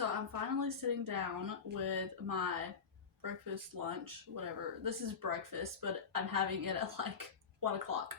So I'm finally sitting down with my breakfast, lunch, whatever. This is breakfast, but I'm having it at like 1 o'clock.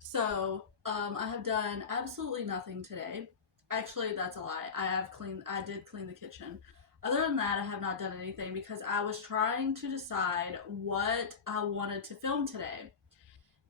So I have done absolutely nothing today. Actually, that's a lie. I did clean the kitchen. Other than that, I have not done anything because I was trying to decide what I wanted to film today.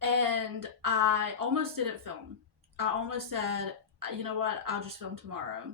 And I almost didn't film. I almost said, you know what, I'll just film tomorrow.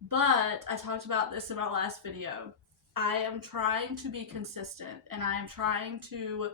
But I talked about this in my last video. I am trying to be consistent and I am trying to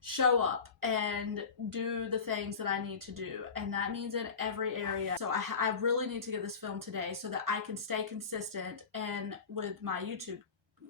show up and do the things that I need to do. And that means in every area. So I really need to get this filmed today so that I can stay consistent and with my YouTube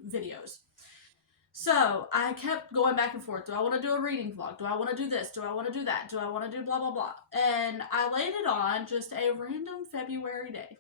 videos. So I kept going back and forth. Do I want to do a reading vlog? Do I want to do this? Do I want to do that? Do I want to do blah, blah, blah? And I laid it on just a random February day.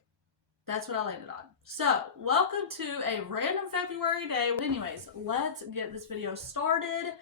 That's what I landed on. So, welcome to a random February day. Anyways, let's get this video started.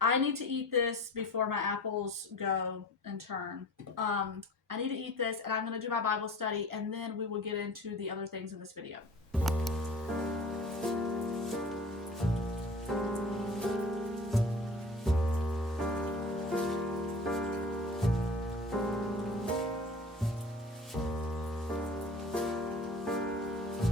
I need to eat this before my apples go and turn. I need to eat this and I'm going to do my Bible study and then we will get into the other things in this video.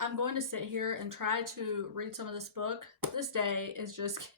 I'm going to sit here and try to read some of this book. This day is just,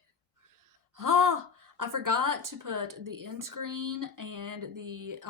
I forgot to put the end screen and the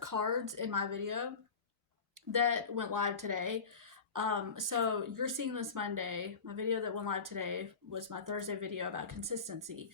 cards in my video that went live today. So you're seeing this Monday. My video that went live today was my Thursday video about consistency.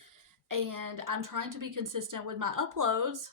And I'm trying to be consistent with my uploads.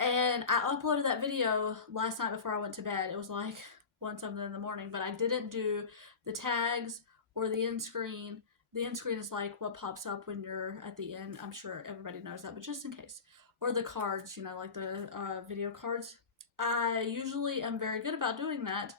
And I uploaded that video last night before I went to bed. It was like 1 something in the morning, but I didn't do the tags or the end screen. The end screen is like what pops up when you're at the end. I'm sure everybody knows that, but just in case. Or the cards, you know, like the video cards. I usually am very good about doing that,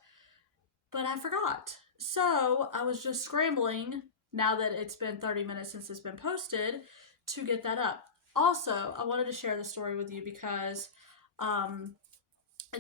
but I forgot. So I was just scrambling now that it's been 30 minutes since it's been posted to get that up. Also, I wanted to share the story with you because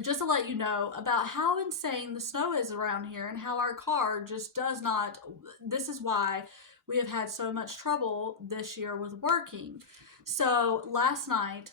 just to let you know about how insane the snow is around here and how our car just does not, this is why we have had so much trouble this year with working. So last night,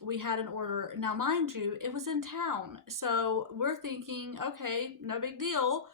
we had an order. Now, mind you, it was in town. So we're thinking, okay, no big deal.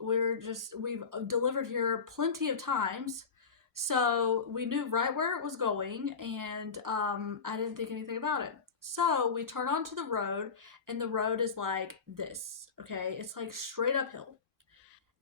We've delivered here plenty of times. So we knew right where it was going and I didn't think anything about it. So we turn onto the road and the road is like this, okay? It's like straight uphill.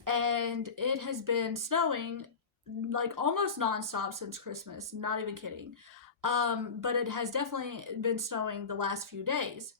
And it has been snowing like almost nonstop since Christmas, not even kidding. But it has definitely been snowing the last few days.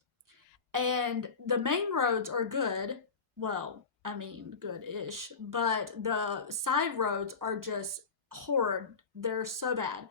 And the main roads are good. Well, I mean, good-ish. But the side roads are just horrid. They're so bad.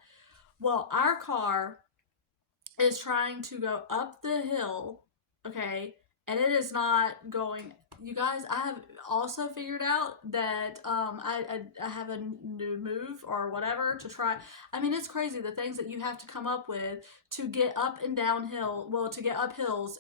Well, our car is trying to go up the hill, okay, and it is not going. You guys, I have also figured out that I have a new move or whatever to try. I mean, it's crazy the things that you have to come up with to get up and downhill, well, to get up hills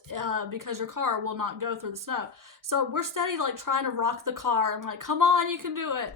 because your car will not go through the snow. So we're steady like trying to rock the car and like, come on, you can do it.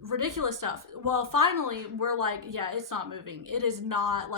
Ridiculous stuff. Well, finally we're like, yeah, it's not moving. It is not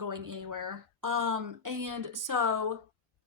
going anywhere. And so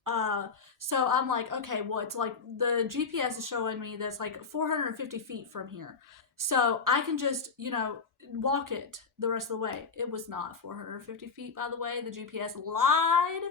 I'm like, okay, well, it's like the GPS is showing me that's like 450 feet from here. So I can just, you know, walk it the rest of the way. It was not 450 feet, by the way. The GPS lied.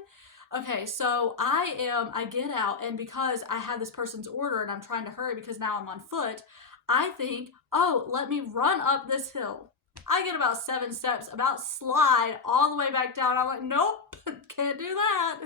Okay, so I get out, and because I had this person's order and I'm trying to hurry because now I'm on foot, I think, oh, let me run up this hill. I get about 7 steps, about slide all the way back down. I'm like, nope, can't do that.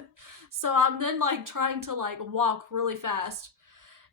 So I'm then like trying to like walk really fast.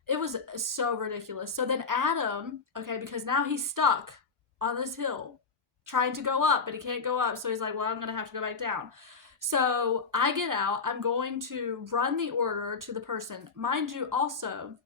It was so ridiculous. So then Adam, okay, because now he's stuck on this hill trying to go up, but he can't go up. So he's like, well, I'm going to have to go back down. So I get out. I'm going to run the order to the person. Mind you, also,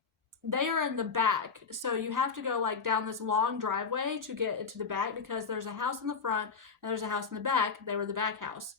they are in the back. So you have to go like down this long driveway to get to the back because there's a house in the front and there's a house in the back. They were the back house.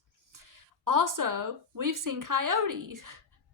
Also, we've seen coyotes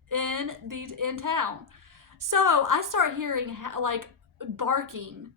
in town. So I start hearing like barking,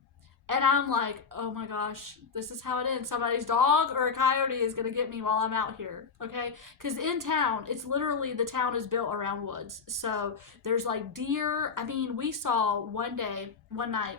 and I'm like, oh my gosh, this is how it ends. Somebody's dog or a coyote is gonna get me while I'm out here, okay? Because in town, it's literally, the town is built around woods. So there's like deer. I mean, we saw one night,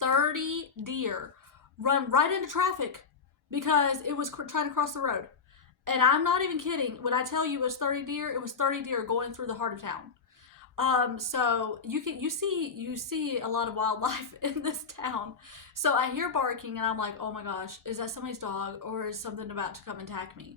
30 deer run right into traffic because it was trying to cross the road. And I'm not even kidding. When I tell you it was 30 deer, it was 30 deer going through the heart of town. So you see a lot of wildlife in this town. So I hear barking and I'm like, oh my gosh, is that somebody's dog or is something about to come attack me?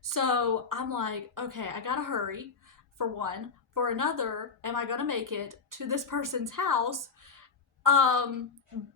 So I'm like, okay, I gotta hurry, for one. For another, am I gonna make it to this person's house um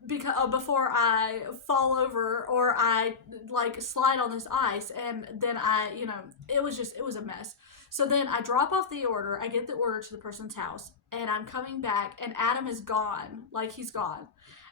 because before I fall over or I like slide on this ice, and then it was a mess. So then I drop off the order, I get the order to the person's house, and I'm coming back and Adam is gone. Like, he's gone.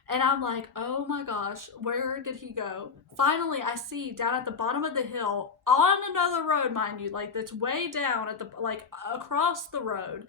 And I'm like, oh my gosh, where did he go? Finally, I see down at the bottom of the hill, on another road, mind you, like that's way down at the, like across the road,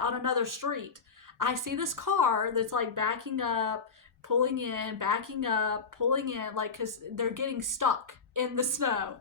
on another street. I see this car that's like backing up, pulling in, backing up, pulling in, like, because they're getting stuck in the snow.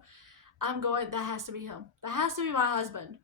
I'm going, that has to be him. That has to be my husband.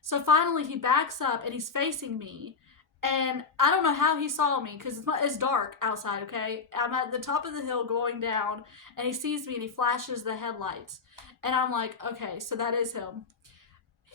So finally he backs up and he's facing me. And I don't know how he saw me because it's dark outside, okay? I'm at the top of the hill going down, and he sees me and he flashes the headlights. And I'm like, okay, so that is him.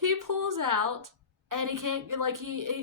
He pulls out and he can't, like,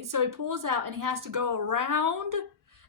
so he pulls out and he has to go around.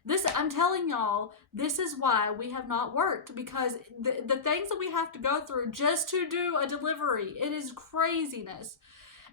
This, I'm telling y'all, this is why we have not worked, because the things that we have to go through just to do a delivery, it is craziness.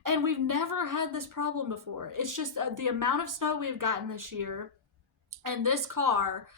And we've never had this problem before. It's just the amount of snow we've gotten this year, and this car.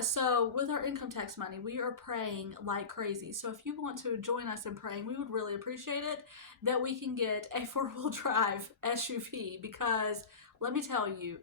So with our income tax money, we are praying like crazy. So if you want to join us in praying, we would really appreciate it, that we can get a 4-wheel drive SUV, because let me tell you,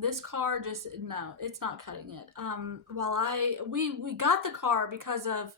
this car just, no, it's not cutting it. We got the car because of,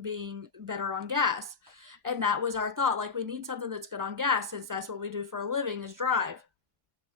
being better on gas. And that was our thought. Like, we need something that's good on gas, since that's what we do for a living, is drive.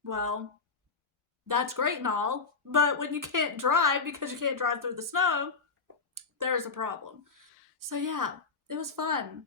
Well, that's great and all, but when you can't drive because you can't drive through the snow, there's a problem. So yeah, it was fun.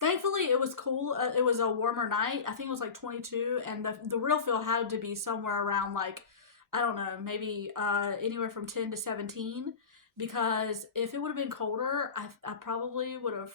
Thankfully, it was cool. It was a warmer night. I think it was like 22, and the real feel had to be somewhere around, like, I don't know, maybe anywhere from 10 to 17, because if it would have been colder, I probably would have,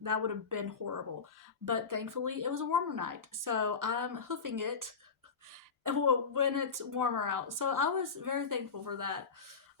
that would have been horrible. But thankfully, it was a warmer night, so I'm hoofing it when it's warmer out. So I was very thankful for that.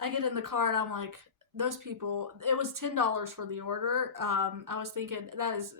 I get in the car and I'm like, those people, it was $10 for the order. I was thinking, that is,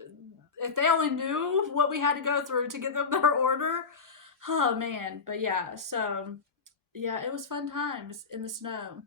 if they only knew what we had to go through to get them their order, oh man. But yeah, so yeah, it was fun times in the snow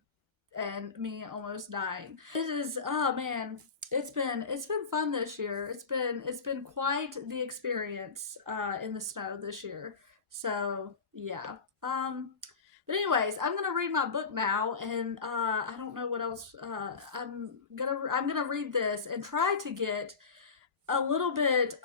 and me almost dying. It is, oh man, it's been fun this year. It's been quite the experience in the snow this year. So yeah. But anyways, I'm gonna read my book now, and I don't know what else. I'm gonna read this and try to get a little bit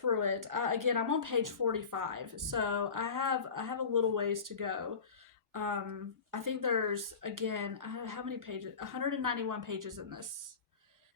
through it. Again, I'm on page 45, so I have a little ways to go. I think there's, again, how many pages? 191 pages in this.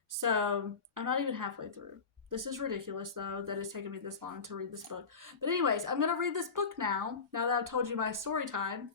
So I'm not even halfway through. This is ridiculous, though, that it's taken me this long to read this book. But anyways, I'm going to read this book now that I've told you my story time.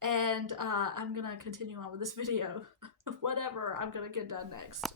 And I'm going to continue on with this video. Whatever I'm going to get done next.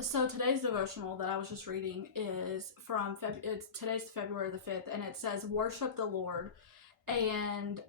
So today's devotional that I was just reading is from today's February the 5th, and it says, "Worship the Lord." And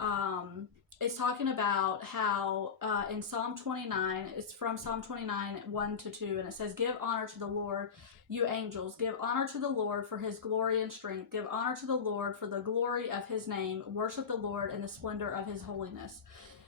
it's talking about how in Psalm 29, it's from Psalm 29, 1-2, and it says, "Give honor to the Lord, you angels. Give honor to the Lord for his glory and strength. Give honor to the Lord for the glory of his name. Worship the Lord in the splendor of his holiness."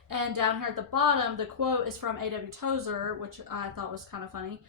And down here at the bottom, the quote is from A.W. Tozer, which I thought was kind of funny.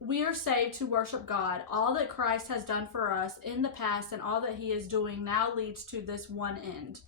"We are saved to worship God. All that Christ has done for us in the past and all that he is doing now leads to this one end."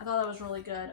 I thought that was really good.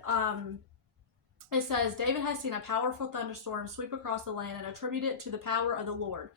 It says, "David has seen a powerful thunderstorm sweep across the land and attribute it to the power of the Lord.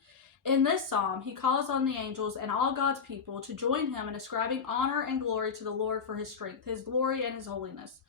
In this psalm, he calls on the angels and all God's people to join him in ascribing honor and glory to the Lord for his strength, his glory, and his holiness.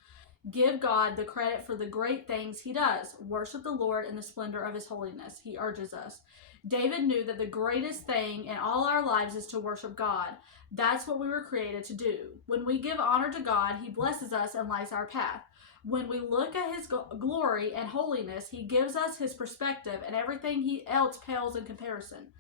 Give God the credit for the great things he does. Worship the Lord in the splendor of his holiness," he urges us. David knew that the greatest thing in all our lives is to worship God. That's what we were created to do. When we give honor to God, he blesses us and lights our path. When we look at his glory and holiness, he gives us his perspective, and everything else pales in comparison.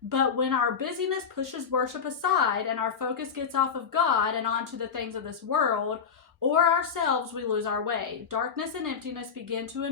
But when our busyness pushes worship aside and our focus gets off of God and onto the things of this world or ourselves, we lose our way. Darkness and emptiness begin to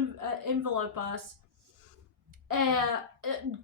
envelope us.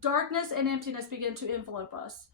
Darkness and emptiness begin to envelope us.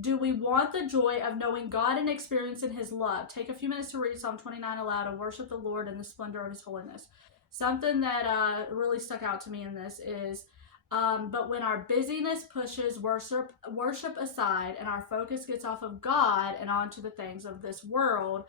Do we want the joy of knowing God and experiencing his love? Take a few minutes to read Psalm 29 aloud and worship the Lord in the splendor of his holiness. Something that really stuck out to me in this is, but when our busyness pushes worship aside and our focus gets off of God and onto the things of this world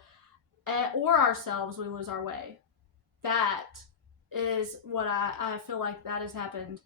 or ourselves, we lose our way. That is what I feel like that has happened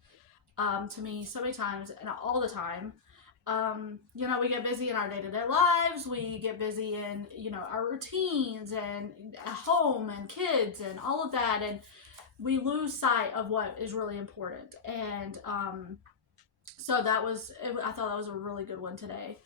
to me so many times and all the time. We get busy in our day-to-day lives. We get busy in, our routines and at home and kids and all of that. And we lose sight of what is really important. And so I thought that was a really good one today.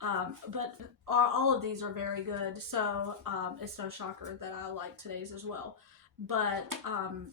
But all of these are very good. So it's no shocker that I like today's as well. But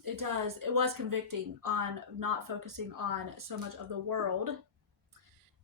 it was convicting on not focusing on so much of the world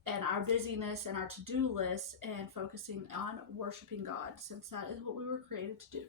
and our busyness and our to-do lists and focusing on worshiping God, since that is what we were created to do.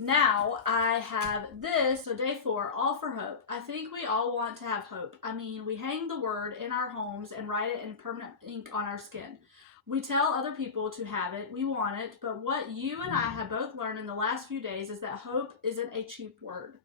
Now I have this, so day 4, all for hope. I think we all want to have hope. I mean, we hang the word in our homes and write it in permanent ink on our skin. We tell other people to have it, we want it, but what you and I have both learned in the last few days is that hope isn't a cheap word.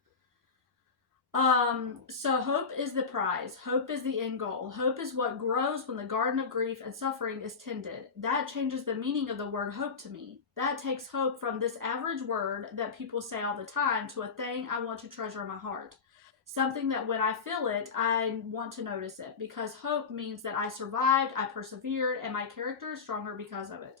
So hope is the prize. Hope is the end goal. Hope is what grows when the garden of grief and suffering is tended. That changes the meaning of the word hope to me. That takes hope from this average word that people say all the time to a thing I want to treasure in my heart. Something that when I feel it, I want to notice it, because hope means that I survived, I persevered, and my character is stronger because of it.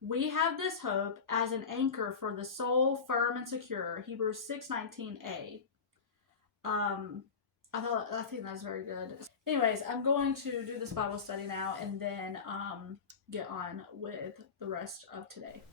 We have this hope as an anchor for the soul, firm and secure. Hebrews 6:19a. I think that's very good. Anyways, I'm going to do this Bible study now and then get on with the rest of today.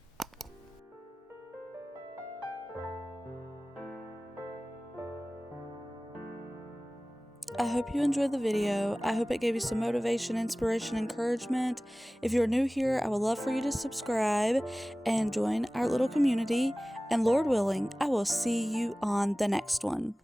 I hope you enjoyed the video. I hope it gave you some motivation, inspiration, encouragement. If you're new here, I would love for you to subscribe and join our little community. And Lord willing, I will see you on the next one.